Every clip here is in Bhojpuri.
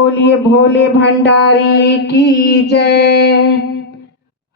बोलिए भोले भंडारी की जय।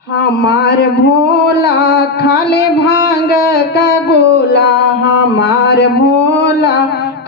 हमार भोला खाले भांग का गोला, हमार भोला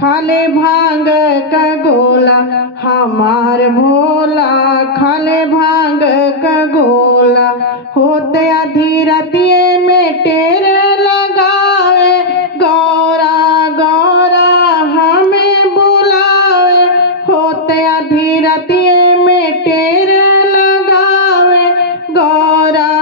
खाले भांग का गोला, हमार भोला खाले भांग का गोला। होते आधी रातिये में टेर लगावे, गौरा गौरा हमें बुलावे। होते आधी रातिये में टेर लगावे, गौरा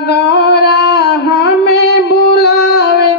गौरा हमें बुलावे।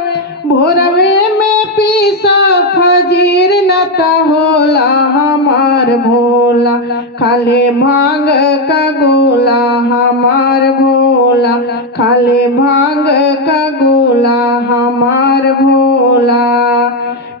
भोरवे में पीसा फजीर न त होला, हमार भोला खाले भांग का गोला, हमार भोला खाले भांग का गोला, हमार भोला।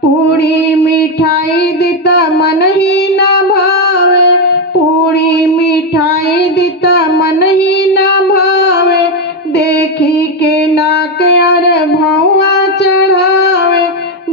पूरी मिठाई दिता मन ही न भावे, पूरी मिठाई दिता मन ही न भावे। देखी के नाक और भौआ चढ़ावे,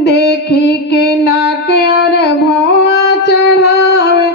देखी के नाक और भौआ चढ़ावे।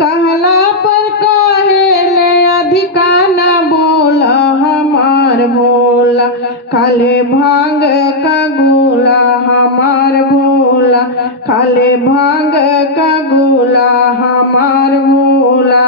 कहला पर कहेले अधिका न बोला, हमार भोला खाले भांग का गोला, हमार भोला खाले भांग का गोला, हमार भोला।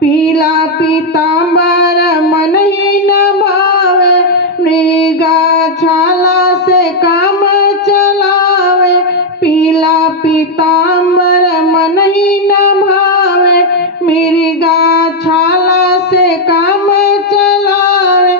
पीला पीताम्बर मन ही न भावे, मृगा छाला से काम चलावे। पीला पीताम्बर मन ही न भावे, मृगा छाला से काम चलावे।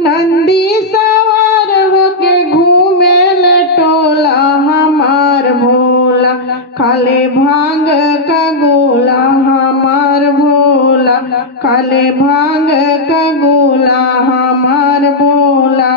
नंदी सवार होके घूमे ले टोला, हमार भोला खाले भांग का गोला, हमार भोला खाले भांग का गोला, हमार भोला।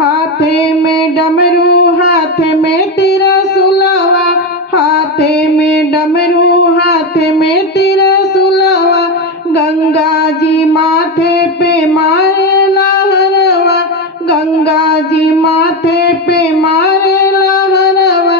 हाथे में डमरू हाथ में त्रिशूलवा, हाथे में डमरू हाथ में त्रिशूलवा। गंगा जी माथे पे मारे लहरवा, गंगा जी माथे पे मारे लहरवा।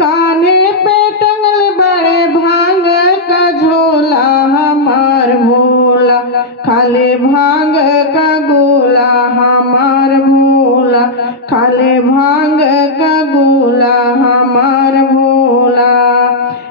काने पे टंगल बड़े भांग का झोला, हमार भोला खाले भांग का गोला, हमार भोला खाले भांग का गोला, हमार भोला।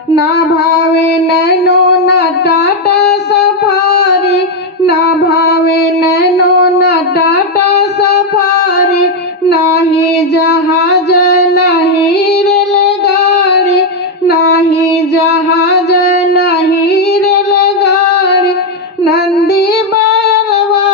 ना भावे नैनो ना टाटा सफारी, ना भावे नैनो ना टाटा सफारी। नाही जहाज नाही रेलगाड़ी, नाही जहाज नाही रेलगाड़ी। नंदी बैलवा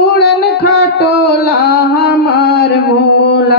उड़न खटोला, हमार भोला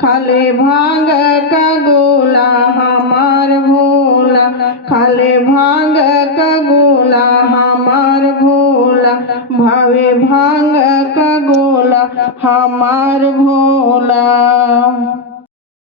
खाले भांग का गोला, हमार भोला खाले भांग का गोला, हमार भोला भावे भांग का गोला, हमार भोला।